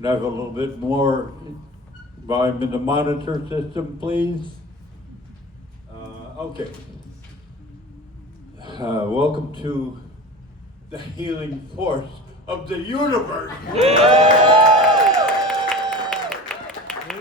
Can I have a little bit more volume in the monitor system, please? Okay. Welcome to the healing force of the universe. Bring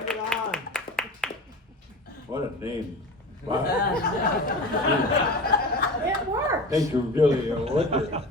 it on. What a name. Wow. It works. Makes you really wonder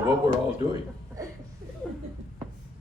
what we're all doing.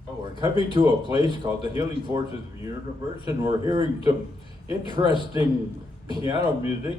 Oh, we're coming to a place called the Healing Forces of the Universe, and we're hearing some interesting piano music,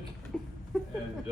and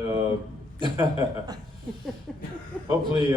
hopefully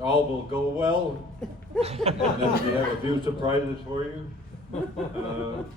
all will go well, and then we have a few surprises for you. Let's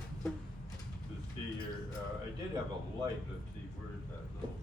see here, I did have a light, let's see, where's that little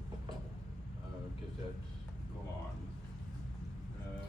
cassette? Go on.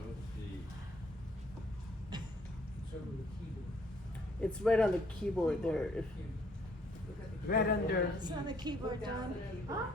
Let's see. It's right on the keyboard there. Right under. It's on the keyboard, Don. Huh?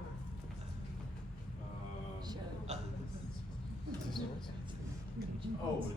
Oh, is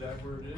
that where it is?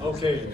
Okay,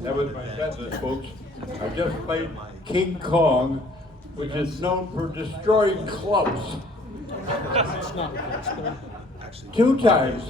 that was my message, folks. I just played King Kong, which is known for destroying clubs. It's not actually. 2 times.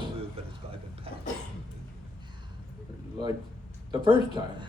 Like the first time,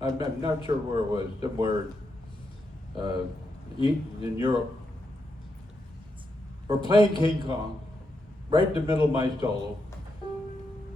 I'm not sure where it was, somewhere in Europe. We're playing King Kong, right in the middle of my solo.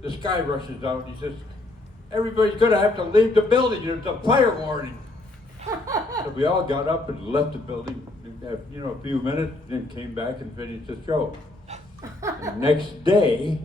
This guy rushes out and he says, "Everybody's gonna have to leave the building, there's a fire warning." So we all got up and left the building, a few minutes, then came back and finished the show. The next day,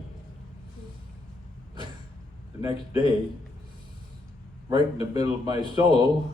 right in the middle of my solo,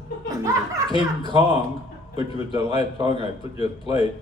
King Kong, which was the last song I just played,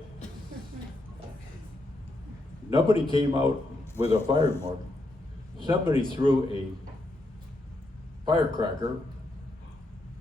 nobody came out with a fire warning. Somebody threw a firecracker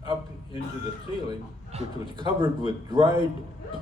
up into the ceiling, which was covered with dried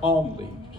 palm leaves.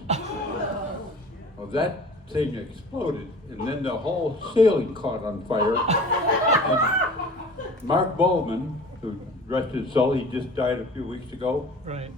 Well, that thing exploded, and then the whole ceiling caught on fire. And Mark Bowman, who rest his soul, he just died a few weeks ago. Right.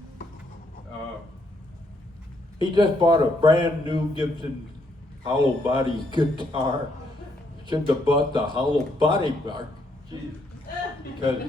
He just bought a brand new Gibson hollow body guitar. Shouldn't have bought the hollow body, Mark. Jesus. Because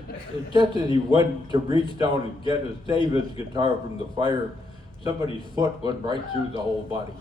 just as he went to reach down and save his guitar from the fire, somebody's foot went right through the whole body.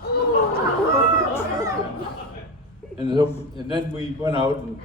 And then we went out and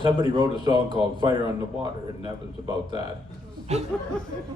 somebody wrote a song called Fire on the Water, and that was about that.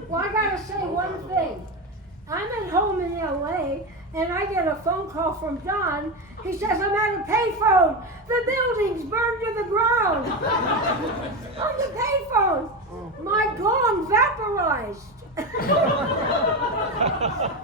Well, I gotta say one thing. I'm at home in LA and I get a phone call from Don. He says, "I'm at a payphone. The building's burned to the ground." On the payphone, my gong vaporized.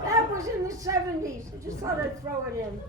That was in the 70s. I just thought I'd throw it in.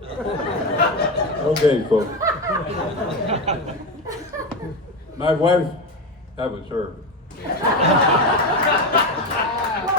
Okay, folks. My wife, that was her. Well,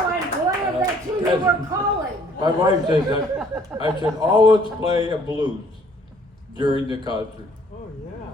I'm glad that you were calling. My wife says that I should always play a blues during the concert. Oh, yeah.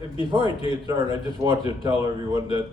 And before I get started, I just want to tell everyone that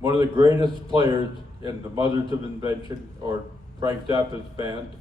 one of the greatest players in the Mothers of Invention, or Frank Zappa's band,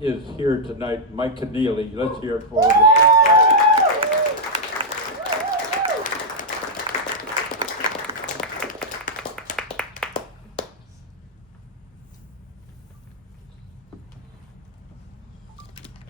is here tonight, Mike Keneally. Let's hear it for him.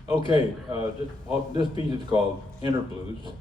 Okay, this piece is called Inner Blues,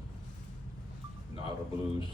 not a blues.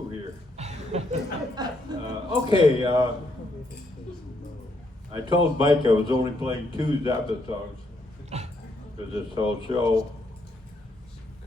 two here. Okay, I told Mike I was only playing two Zappa songs for this whole show.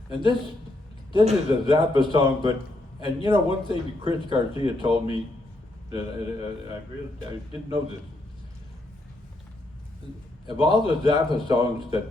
And this is a Zappa song, but, and you know, one thing that Chris Garcia told me, that I didn't know this. Of all the Zappa songs that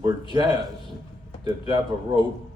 were jazz that Zappa wrote,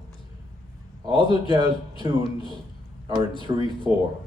all the jazz tunes are in 3/4.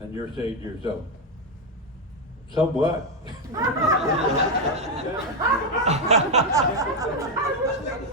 And you're saying to yourself, so what?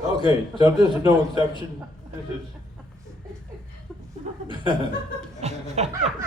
Okay, so this is no exception. This is.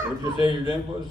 What'd you say your name was?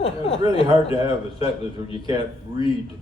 It's really hard to have a set list when you can't read.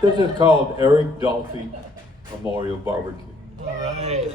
This is called Eric Dolphy Memorial Barbecue. All right.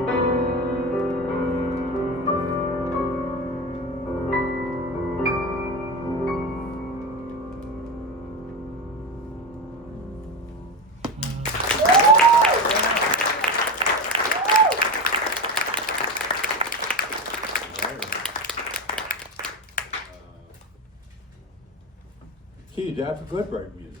Geez, that's good right music.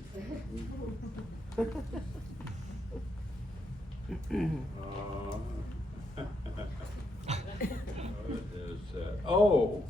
What is that? Oh,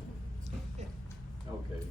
okay.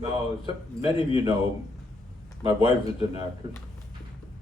Now, many of you know, my wife is an actress.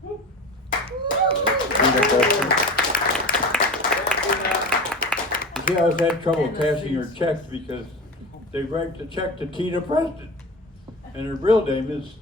Tina Preston. She always had trouble cashing her checks because they write the check to Tina Preston. And her real name is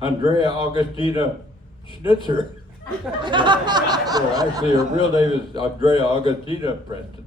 Andrea Augustina Schnitzer. So actually her real name is Andrea Augustina Preston.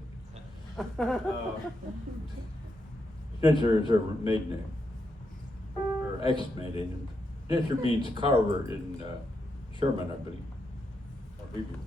Schnitzer is her maiden name. Her ex-maiden name. Schnitzer means carver in Sherman, I believe. Or Hebrew.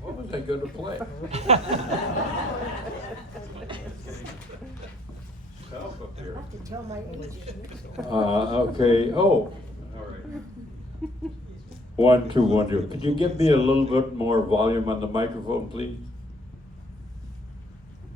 What was I going to play? Self up here. I have to tell my age. Okay. Oh, all right. 1, 2, 1, 2. Could you give me a little bit more volume on the microphone, please?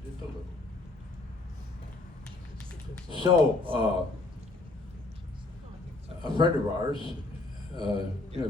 Just a little. So, a friend of ours,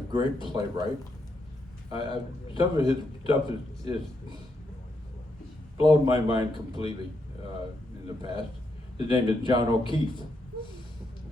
great playwright. Some of his stuff is blown my mind completely in the past. His name is John O'Keefe,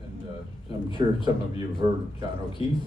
and I'm sure some of you have heard of John O'Keefe.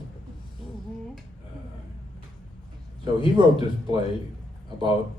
So he wrote this play about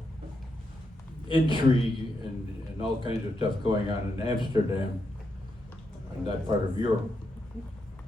intrigue and all kinds of stuff going on in Amsterdam and that part of Europe.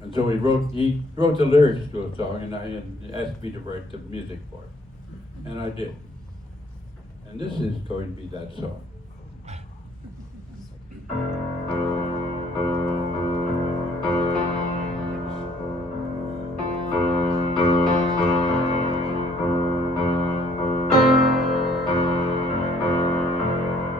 And so he wrote the lyrics to a song, and asked me to write the music for it, and I did. And this is going to be that song.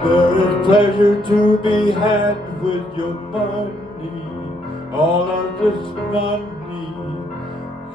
There is pleasure to be had with your money. All of this money,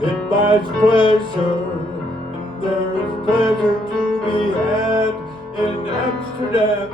it buys pleasure. And there is pleasure to be had in Amsterdam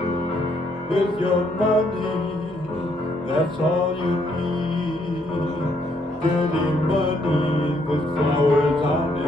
with your money. That's all you need. Dirty money with flowers on it.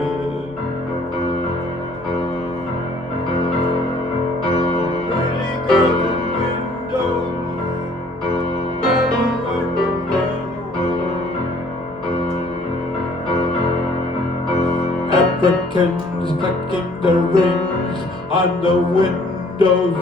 Africans clicking their rings on the windows.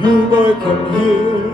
You boy, come here.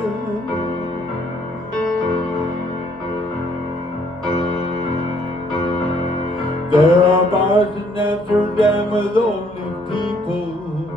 There are bars in Amsterdam with only people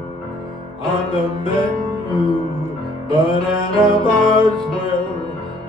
on the menu. Banana bars where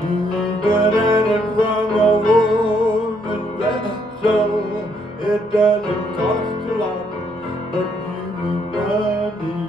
you eat bananas from a warm vessel. It doesn't cost a lot, but you need money,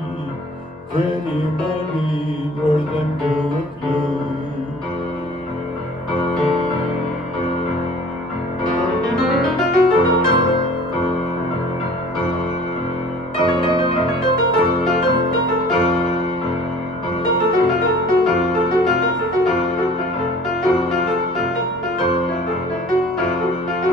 pretty money, more than do with you.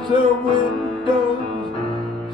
past their windows,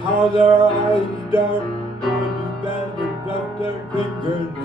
how their eyes dart, how you bastards up their fingers,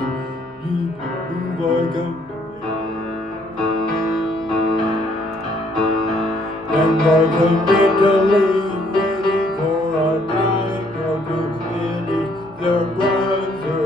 you move like a and like a Italy waiting for a dying girl to finish their brother.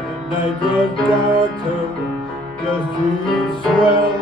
And night was darker, the streets swell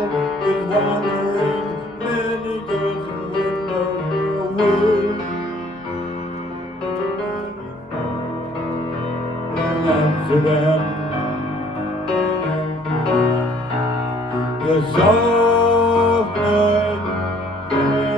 with wandering many doors and windows away. In Amsterdam, the soft night air.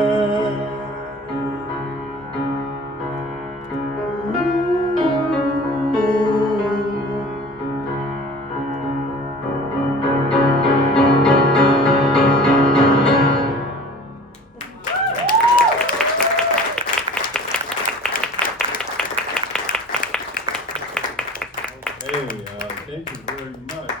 Thank you very much.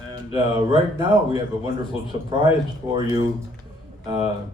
And right now we have a wonderful surprise for you.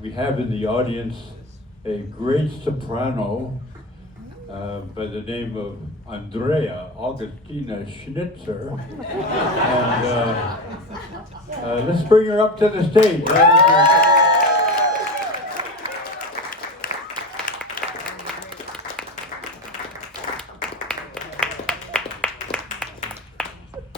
We have in the audience a great soprano by the name of Andrea Augustina Schnitzer. And let's bring her up to the stage.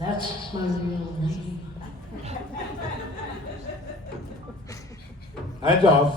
That's my real name. Hands off.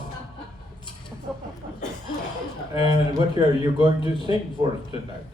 And what are you going to sing for us tonight?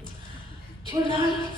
Tonight,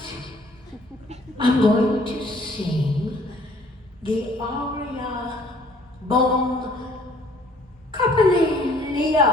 I'm going to sing the aria Bon Caponelia.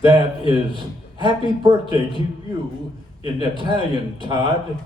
That is happy birthday to you in Italian, Todd.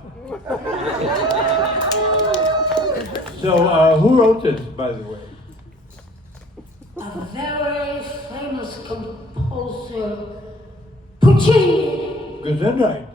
So, who wrote this, by the way? A very famous composer, Puccini. Gesundheit.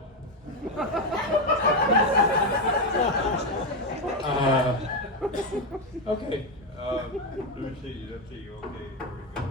Okay. Let me see. Let's see. Okay, here we go.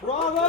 Bravo!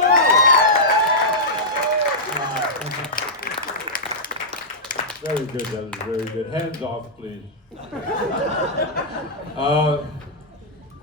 Very good, that was very good. Hands off, please.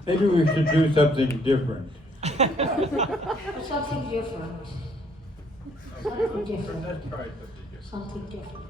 Maybe we should do something different. Something different. Something different. Let's try something different. Something different.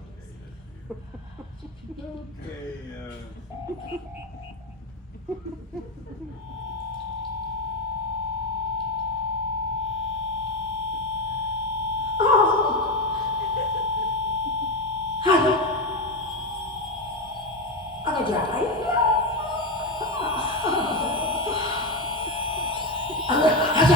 Okay,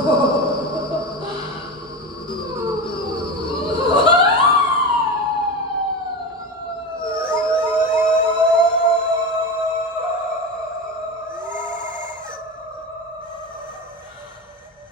Happy birthday.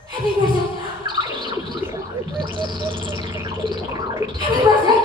Happy birthday. Happy birthday.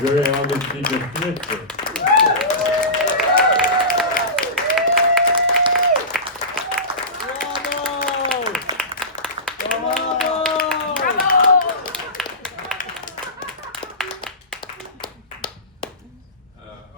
Very obviously dismissed it.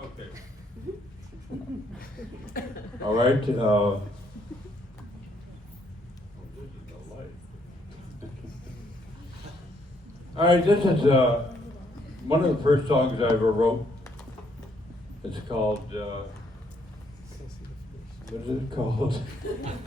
Okay. All right. This is the light. All right. This is one of the first songs I ever wrote. It's called. What is it called?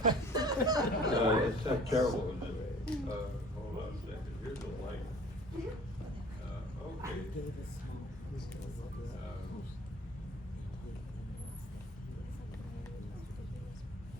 It's not terrible, isn't it? Hold on a second. Here's the light. Okay.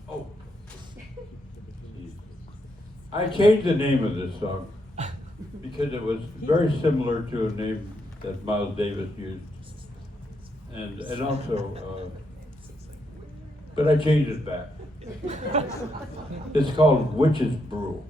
Oh. I changed the name of this song because it was very similar to a name that Miles Davis used, and also, but I changed it back. It's called Witch's Brew.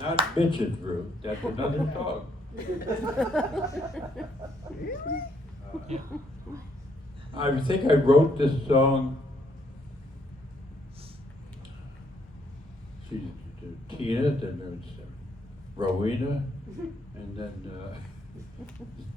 Not Bitch's Brew. That's another song. I think I wrote this song. Tina, then there's Rowena, and then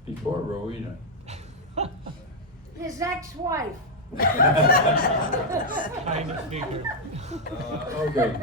before Rowena. His ex-wife. Kind of figure. Okay.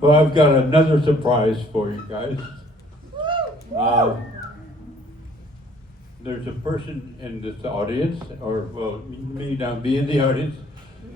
Well, I've got another surprise for you guys. There's a person in this audience, or well, me now be in the audience.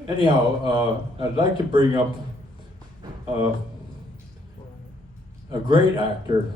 Anyhow, I'd like to bring up a great actor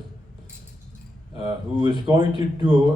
who is going to do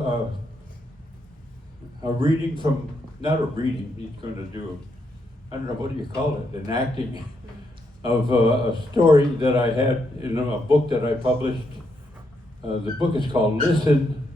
a reading from, not a reading, he's going to do, I don't know, what do you call it, an acting of a story that I had in a book that I published. The book is called Listen,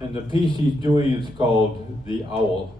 and the piece he's doing is called The Owl.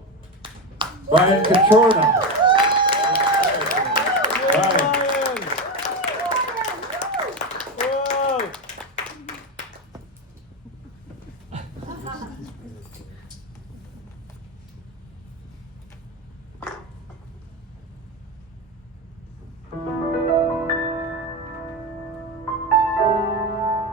Brian Cutrona. Brian. Whoa.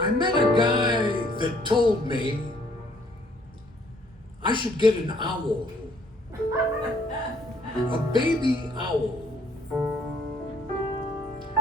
I met a guy that told me I should get an owl, a baby owl.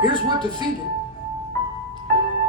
Here's what to feed it.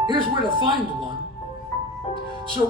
Here's where to find one. So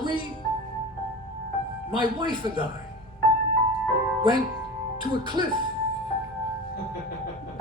my wife and I, went to a cliff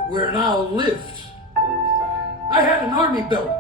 where an owl lived. I had an army belt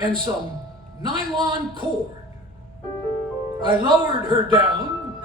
and some nylon cord. I lowered her down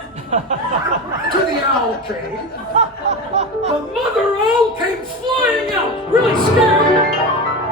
to the owl cave. The mother owl came flying out, really scared.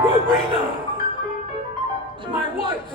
Rowena, my wife,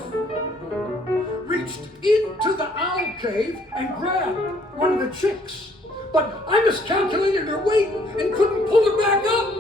reached into the owl cave and grabbed one of the chicks. But I miscalculated her weight and couldn't pull her back up.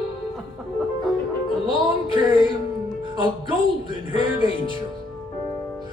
Along came a golden-haired angel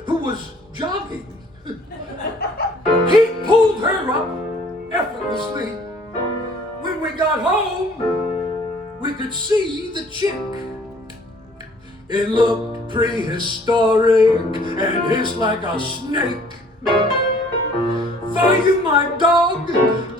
who was jogging. He pulled her up effortlessly. When we got home, we could see the chick. It looked prehistoric and hissed like a snake. Vayu, my dog,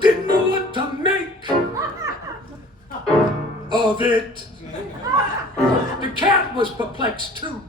didn't know what to make of it. The cat was perplexed too.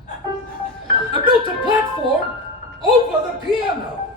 I built a platform over the piano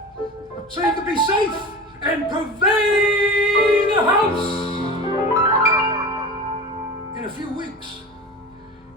so you could be safe and pervade the house. In a few weeks,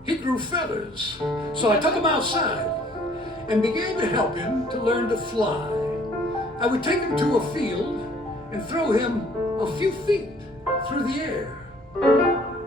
he grew feathers, so I took him outside and began to help him to learn to fly. I would take him to a field and throw him a few feet through the air.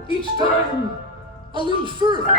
Each time, a little further.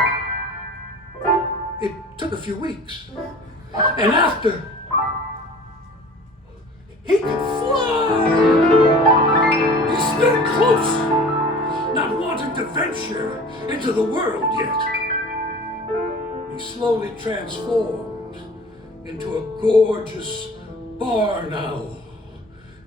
It took a few weeks. And after, he could fly. He stood close, not wanting to venture into the world yet. He slowly transformed into a gorgeous barn owl,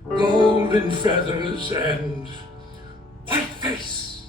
golden feathers and white face.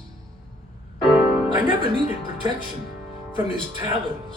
I never needed protection from his talons.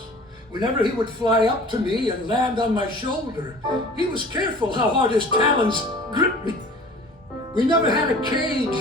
Whenever he would fly up to me and land on my shoulder, he was careful how hard his talons gripped me. We never had a cage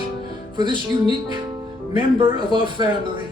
for this unique member of our family.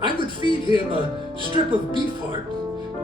I would feed him a strip of beef heart,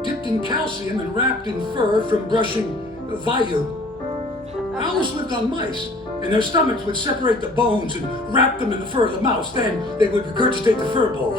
dipped in calcium and wrapped in fur from brushing Vayu. Owls lived on mice, and their stomachs would separate the bones and wrap them in the fur of the mouse. Then they would regurgitate the fur ball.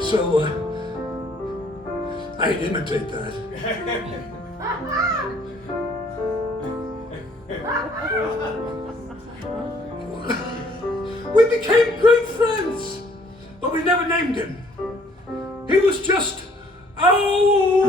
So, I'd imitate that. We became great friends, but we never named him. He was just Owl.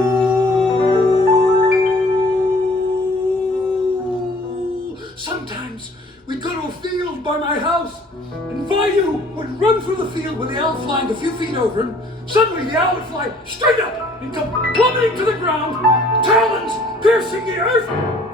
Sometimes we'd go to a field by my house, and Vayu would run through the field with the owl flying a few feet over him. Suddenly the owl would fly straight up and come plummeting to the ground, talons piercing the earth,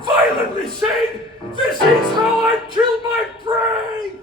violently saying, "This is how I kill my prey!"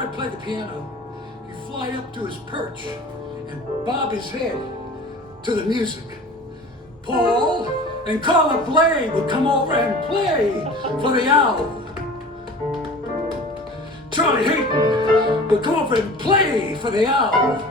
I'd play the piano, he'd fly up to his perch and bob his head to the music. Paul and Carla Bley would come over and play for the owl. Charlie Hayton would come over and play for the owl.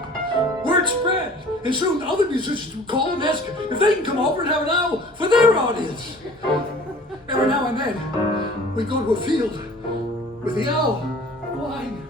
Word spread, and soon other musicians would call and ask if they can come over and have an owl for their audience. Every now and then, we'd go to a field with the owl flying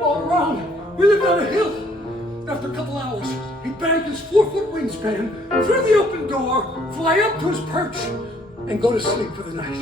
all around. We lived on a hill. After a couple hours, he'd bang his 4-foot wingspan through the open door, fly up to his perch, and go to sleep for the night.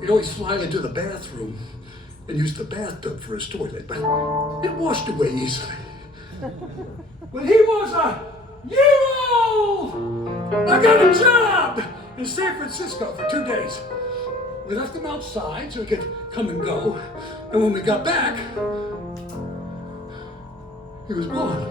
He'd always fly into the bathroom and use the bathtub for his toilet, but it washed away easily. When he was a year old, I got a job in San Francisco for 2 days. We left him outside so he could come and go, and when we got back, he was gone.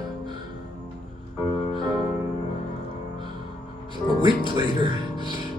A week later,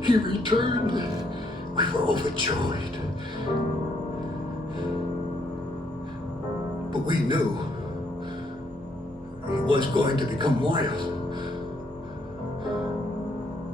he returned. We were overjoyed. But we knew he was going to become wild.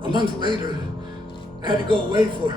A month later, I had to go away for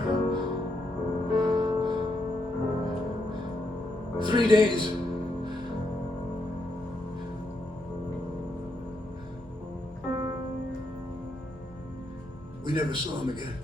3 days. We never saw him again.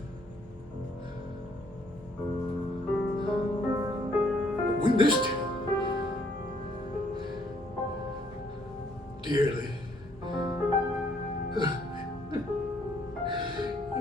We missed him dearly.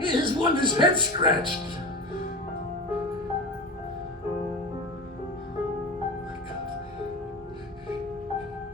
He has won his head scratched. My God.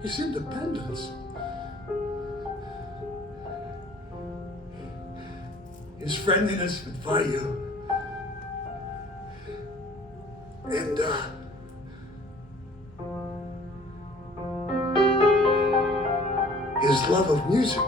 His independence. His friendliness with Vayu. And his love of music.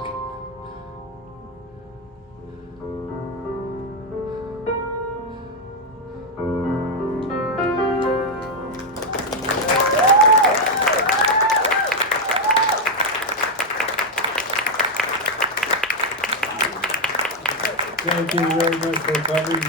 Thank you very much for coming.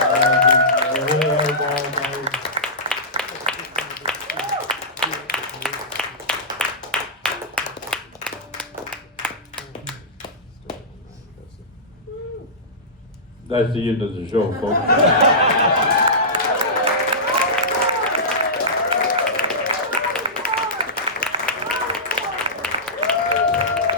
I really had a ball night. That's the end of the show, folks.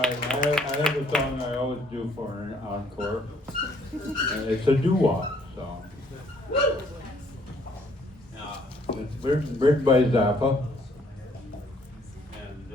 I have a song I always do for an encore. It's a doo-wop song. It's written by Zappa. And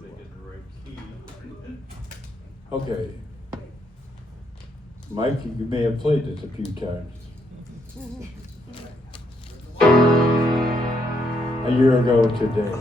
they get the right key. Okay. Mike, you may have played this a few times. A year ago today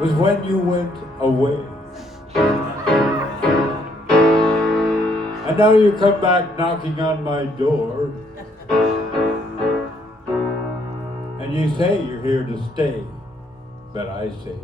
was when you went away. And now you come back knocking on my door. And you say you're here to stay. But I say,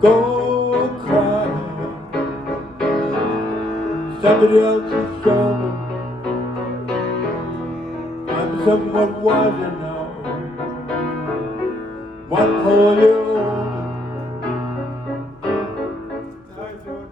go cry somebody else's shoulder. I'm somewhat wiser now. 1 whole year older. I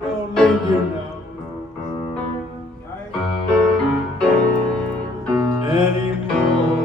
don't need you now anymore.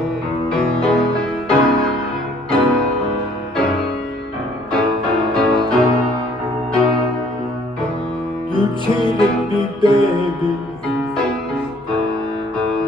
You cheated me, baby.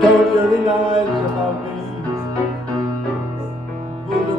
Told dirty lies about me.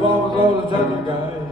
All those other guys.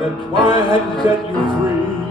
That's why I had to set you free.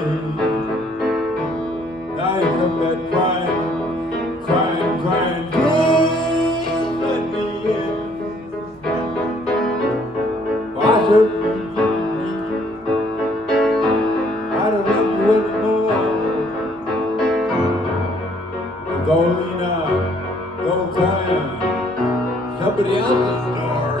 somebody else's door.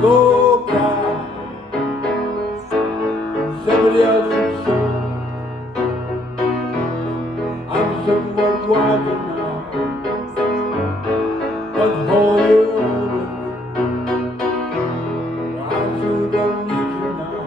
Go cry somebody else's soul. I'm someone wiser now, but hold your own. I sure don't need you now.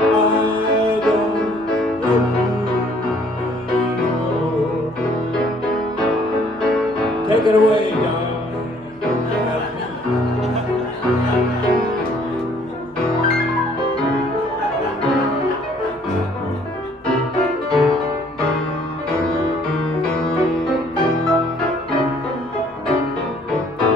I don't love you anymore. Take it away, Don.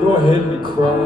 Go ahead and cry.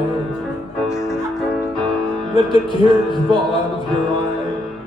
Let the tears fall out of your eyes.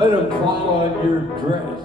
Let them fall on your dress.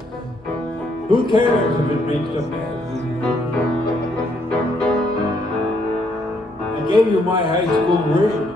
Who cares if it makes a mess? I gave you my high school ring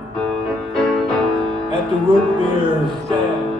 at the root beer stand.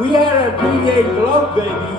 We had a teenage love, baby.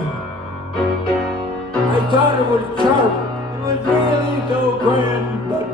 I thought it was charming. It was really so grand, but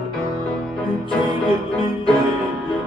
you cheated me, baby.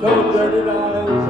Told dirty lies